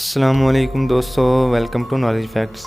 अस्सलाम वालेकुम दोस्तों, वेलकम टू नॉलेज फैक्ट्स।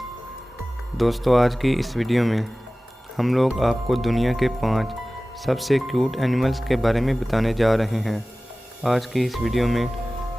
दोस्तों, आज की इस वीडियो में हम लोग आपको दुनिया के 5 सबसे क्यूट एनिमल्स के बारे में बताने जा रहे हैं। आज की इस वीडियो में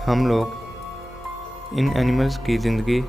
हम लोग इन एनिमल्स की ज़िंदगी,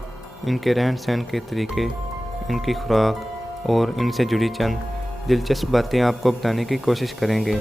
इनके रहन सहन के तरीके, इनकी खुराक और इनसे जुड़ी चंद दिलचस्प बातें आपको बताने की कोशिश करेंगे।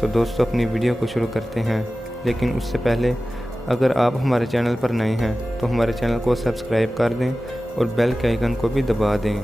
तो दोस्तों, अपनी वीडियो को शुरू करते हैं, लेकिन उससे पहले अगर आप हमारे चैनल पर नए हैं तो हमारे चैनल को सब्सक्राइब कर दें और बेल के आइकन को भी दबा दें।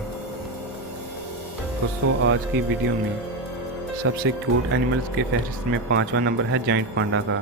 दोस्तों, आज की वीडियो में सबसे क्यूट एनिमल्स के फहरिस्त में 5वां नंबर है जायंट पांडा का।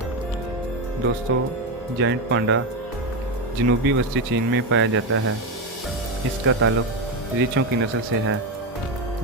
दोस्तों, जायंट पांडा जनूबी वस्ती चीन में पाया जाता है। इसका ताल्लुक रीछों की नस्ल से है।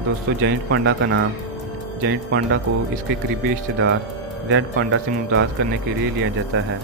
दोस्तों, जायंट पांडा का नाम जायंट पांडा को इसके करीबी रिश्तेदार रेड पांडा से मुमताज़ करने के लिए लिया जाता है।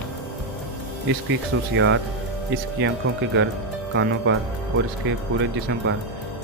इसकी खसूसियात इसकी आँखों के गर्द, कानों पर और इसके पूरे जिस्म पर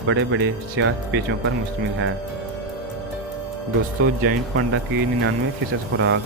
बड़े बड़े स्याह पेचों पर मुश्तमिल है। दोस्तों, जायंट पांडा की 99% खुराक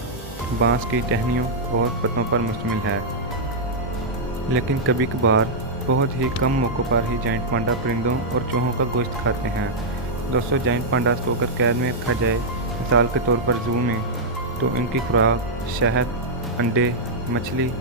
बांस की टहनियों और पत्तों पर मुश्तमिल है, लेकिन कभी कभार बहुत ही कम मौक़ों पर ही जायंट पांडा परिंदों और चूहों का गोश्त खाते हैं। दोस्तों, जायंट पांडास को अगर कैद में रखा जाए, मिसाल के तौर पर ज़ू में, तो इनकी खुराक शहद, अंडे, मछली,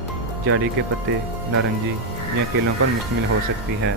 झाड़ी के पत्ते, नारंगी या केलों पर मुश्तमिल हो सकती है।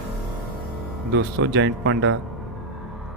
दोस्तों, जायंट पांडा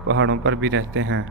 पहाड़ों पर भी रहते हैं।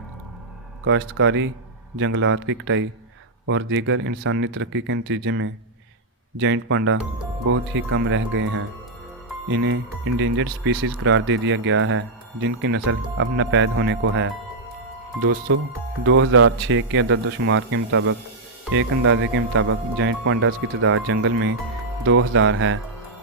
काश्तकारी, जंगलात की कटाई और दीगर इंसानी तरक्की के नतीजे में जायंट पांडा बहुत ही कम रह गए हैं। इन्हें इंडेंजर्ड स्पीसीज़ करार दे दिया गया है, जिनकी नस्ल अब नापैद होने को है। दोस्तों, 2006 के अदद-ओ-शुमार के मुताबिक, एक अंदाजे के मुताबिक जायंट पांडास की तादाद जंगल में 2000 है,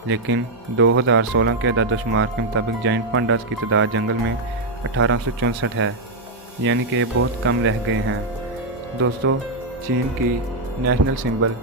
लेकिन 2016 के अदद-ओ-शुमार के मुताबिक जायंट पांडास की तादाद जंगल में 1864 है, यानी कि बहुत कम रह गए हैं। दोस्तों, चीन की नेशनल सिंबल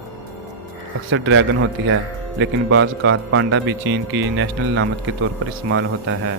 अक्सर ड्रैगन होती है, लेकिन बाज़ औक़ात पांडा भी चीन की नेशनल अलामत के तौर पर इस्तेमाल होता है।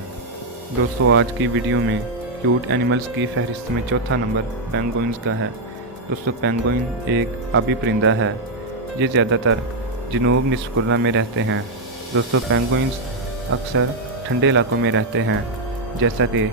दोस्तों, आज की वीडियो में क्यूट एनिमल्स की फहरिस्त में चौथा नंबर पेंगुइन्स का है। दोस्तों, पेंगुइन एक आबी परिंदा है। ये ज़्यादातर जनूब निस्फ़-कुर्रा में रहते हैं। दोस्तों, पेंगुइन्स अक्सर ठंडे इलाकों में रहते हैं, जैसा कि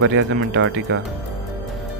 बर-ए-आज़म अंटार्कटिका।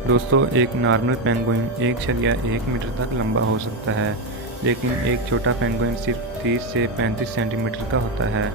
दोस्तों, एक नॉर्मल पेंगुइन 1.1 मीटर तक लंबा हो सकता है, लेकिन एक छोटा पेंगुइन सिर्फ 30 से 35 सेंटीमीटर का होता है।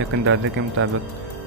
एक अंदाजे के मुताबिक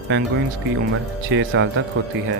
पेंगुइन्स की उम्र 6 साल तक होती है।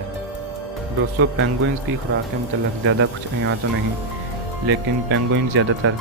दोस्तों, पेंगुइन्स की खुराक के मतलब ज़्यादा कुछ यहाँ तो नहीं, लेकिन पेंगुइन ज़्यादातर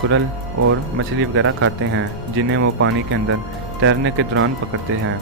कुरल और मछली वगैरह खाते हैं, जिन्हें वो पानी के अंदर तैरने के दौरान पकड़ते हैं।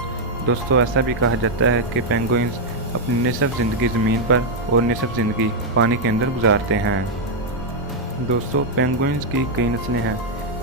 दोस्तों, ऐसा भी कहा जाता है कि पेंगुइन्स अपनी निसफ़ ज़िंदगी ज़मीन पर और निसफ़ ज़िंदगी पानी के अंदर गुजारते हैं। दोस्तों, पेंगुइन्स की कई नस्लें हैं,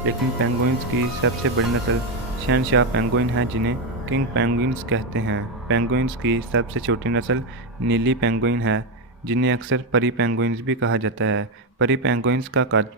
लेकिन पेंगुइन्स की सबसे बड़ी नस्ल शहनशाह पेंगुइन है, जिन्हें किंग पेंगुइन्स कहते हैं। पेंगुइन्स की सबसे छोटी नस्ल नीली पेंगुइन है, जिन्हें अक्सर परी पेंगुइन्स भी कहा जाता है। परी पेंगुइन्स का कद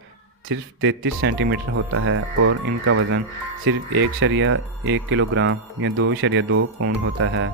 सिर्फ 33 सेंटीमीटर होता है और इनका वज़न सिर्फ 1.1 किलोग्राम या 2.2 पाउंड होता है।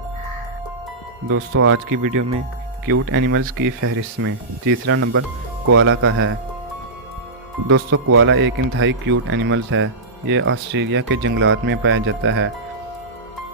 दोस्तों, आज की वीडियो में क्यूट एनिमल्स की फहरिस्त में तीसरा नंबर कोआला का है। दोस्तों, कोआला एक इंतहाई क्यूट एनिमल्स है। ये ऑस्ट्रेलिया के जंगलात में पाया जाता है।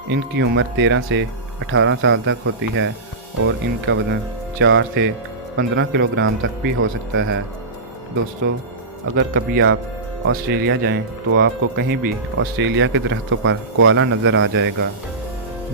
इनकी उम्र 13 से 18 साल तक होती है और इनका वज़न 4 से 15 किलोग्राम तक भी हो सकता है। दोस्तों, अगर कभी आप ऑस्ट्रेलिया जाएं तो आपको कहीं भी ऑस्ट्रेलिया के दरख्तों पर कोआला नज़र आ जाएगा।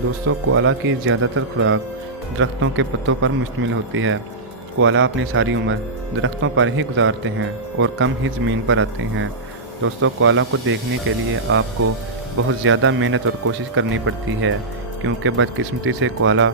दोस्तों, कोआला की ज़्यादातर खुराक दरख्तों के पत्तों पर मुश्तमिल होती है। कोआला अपनी सारी उम्र दरख्तों पर ही गुजारते हैं और कम ही ज़मीन पर आते हैं। दोस्तों, कोआला को देखने के लिए आपको बहुत ज़्यादा मेहनत और कोशिश करनी पड़ती है, क्योंकि बदकिस्मती से कोआला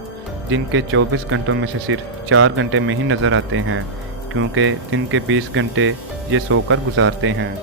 दिन के 24 घंटों में से सिर्फ 4 घंटे में ही नज़र आते हैं, क्योंकि दिन के 20 घंटे ये सोकर गुजारते हैं।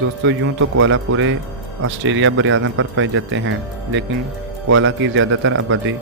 दोस्तों, यूँ तो कोआला पूरे ऑस्ट्रेलिया बर-ए-आज़म पर पाए जाते हैं, लेकिन कोआला की ज़्यादातर आबादी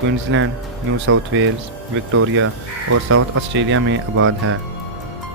Queensland, New South Wales, Victoria और साउथ ऑस्ट्रेलिया में आबाद है।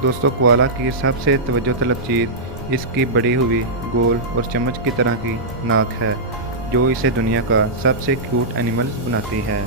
दोस्तों, कोआला की सबसे तवज्जो तलब चीज़ इसकी बड़ी हुई गोल और चम्मच की तरह की नाक है, जो इसे दुनिया का सबसे क्यूट एनिमल बनाती है।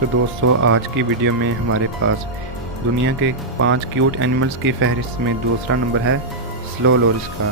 तो दोस्तों, आज की वीडियो में हमारे पास दुनिया के 5 क्यूट एनिमल्स की फहरिस्त में दूसरा नंबर है स्लो लोरिस का।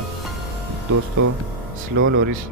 दोस्तों, स्लो लोरिस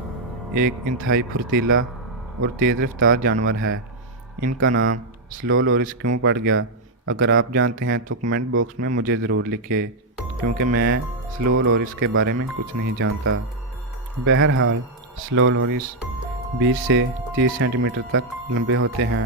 एक इंतहाई फुर्तीला और तेज़ रफ्तार जानवर है। इनका नाम स्लो लोरिस क्यों पड़ गया, अगर आप जानते हैं तो कमेंट बॉक्स में मुझे ज़रूर लिखिए, क्योंकि मैं स्लो लोरिस के बारे में कुछ नहीं जानता। बहरहाल स्लो लोरिस 20 से 30 सेंटीमीटर तक लंबे होते हैं।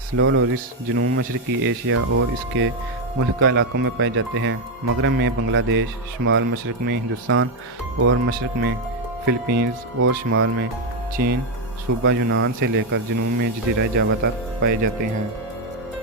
स्लो लोरिस जनूब मशरकी एशिया और इसके मुल्का इलाकों में पाए जाते हैं। मगरब में बांग्लादेश, शुमाल मशरक में हिंदुस्तान और मशरक में फ़िलीपींस और शुमाल में चीन, सूबा यूनान से लेकर जनूब में जज़ीरा जावा तक पाए जाते हैं।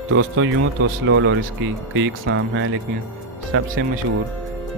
दोस्तों, यूँ तो स्लो लोरिस की कई अक़साम हैं, लेकिन सबसे मशहूर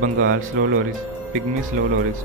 Bengal slow loris, pygmy slow loris,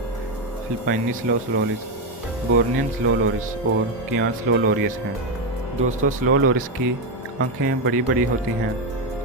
फिलिपाइनी slow loris, Bornean slow loris और कियान स्लो लोरिस हैं। दोस्तों, स्लो लोरिस की आँखें बड़ी बड़ी होती हैं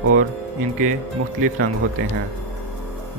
और इनके मुख्तलिफ रंग होते हैं।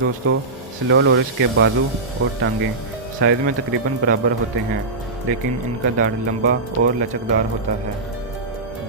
दोस्तों, स्लो लोरिस के बाजू और टांगें साइज़ में तकरीबन बराबर होते हैं, लेकिन इनका दाढ़ लंबा और लचकदार होता है।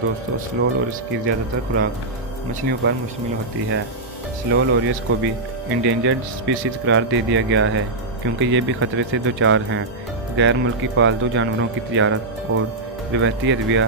दोस्तों, स्लो लोरिस की ज़्यादातर खुराक मछलियों पर मुश्तमिल होती है। स्लो लोरिस को भी इंडेंजर्ड स्पीसीज़ करार दे दिया गया है, क्योंकि ये भी ख़तरे से दोचार हैं। गैर मुल्की पालतू जानवरों की तिजारत और रिवायती अदविया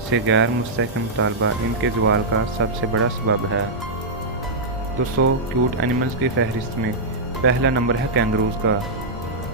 से गैर मुस्तहकम मुतालबा इनके ज़वाल का सबसे बड़ा सबब है। दोस्तों, क्यूट एनिमल्स की फहरिस्त में पहला नंबर है कैंगरूज़ का।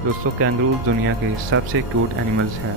दोस्तों, कैंगरूज़ दुनिया के सबसे क्यूट एनिमल्स हैं,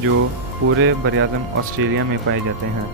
जो पूरे बरआज़म ऑस्ट्रेलिया में पाए जाते हैं।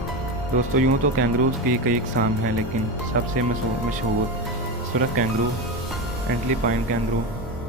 दोस्तों, यूँ तो कैंगरूज़ की कई अक़साम हैं, लेकिन सबसे मशहूर सुरख कैंगरू, एंटीलिपाइन कैंगरू,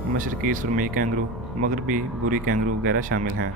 मशरकी सुरमई कैंगरू, मगरबी बुरी कैंगरू वगैरह शामिल हैं।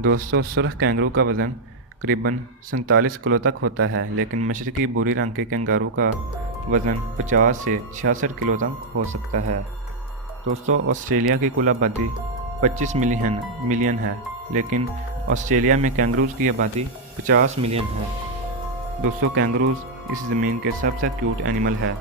दोस्तों, सुरख कैंगरू का वज़न करीबन 47 किलो तक होता है, लेकिन मशरकी बुरी रंग के कैंगारू का वज़न 50 से 66 किलो तक हो सकता है। दोस्तों, ऑस्ट्रेलिया की कुल आबादी 25 मिलियन है, लेकिन ऑस्ट्रेलिया में कैंगरूज़ की आबादी 50 मिलियन है। दोस्तों, कैंगरूज़ इस ज़मीन के सबसे क्यूट एनिमल है।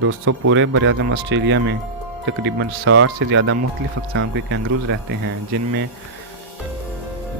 दोस्तों, पूरे बरआज़म ऑस्ट्रेलिया में तकरीबन 60 से ज़्यादा मुख्तलिफ़ अक़साम के कैंगरूज़ रहते हैं, जिनमें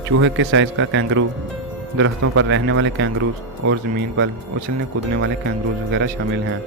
चूहे के साइज़ का कैंगरू, दरख्तों पर रहने वाले कैंगरूज़ और ज़मीन पर उछलने कूदने वाले कैंगरूज़ वगैरह शामिल हैं।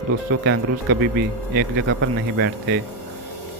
दोस्तों, कैंगरूज़ कभी भी एक जगह पर नहीं बैठते,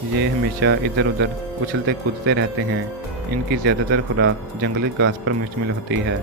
ये हमेशा इधर उधर उछलते कूदते रहते हैं। इनकी ज़्यादातर खुराक जंगली घास पर मुश्तमिल होती है।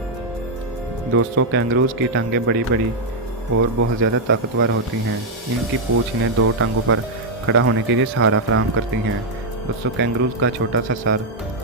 दोस्तों, कैंगरूज़ की टांगें बड़ी बड़ी और बहुत ज़्यादा ताकतवर होती हैं। इनकी पूँछ इन्हें 2 टांगों पर खड़ा होने के लिए सहारा फराहम करती हैं। दोस्तों, कैंगरूज़ का छोटा सा सर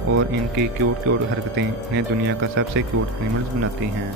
और इनकी क्यूट हरकतें इन्हें दुनिया का सबसे क्यूट एनिमल्स बनाती हैं।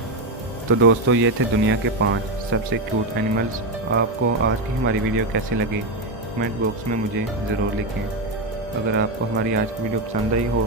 तो दोस्तों, ये थे दुनिया के 5 सबसे क्यूट एनिमल्स। आपको आज की हमारी वीडियो कैसी लगी, कमेंट बॉक्स में मुझे ज़रूर लिखें। अगर आपको हमारी आज की वीडियो पसंद आई हो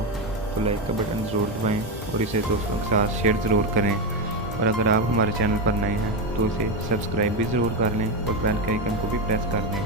तो लाइक का बटन ज़रूर दबाएँ और इसे दोस्तों के साथ शेयर ज़रूर करें। और अगर आप हमारे चैनल पर नए हैं तो इसे सब्सक्राइब भी ज़रूर कर लें और बेल के आइकन को भी प्रेस कर दें,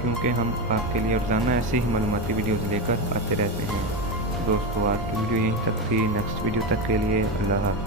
क्योंकि हम आपके लिए रोज़ाना ऐसे ही मालूमाती वीडियोज़ लेकर आते रहते हैं। दोस्तों, आज की वीडियो यहीं तक थी। नेक्स्ट वीडियो तक के लिए अल्लाह हाफ़िज़।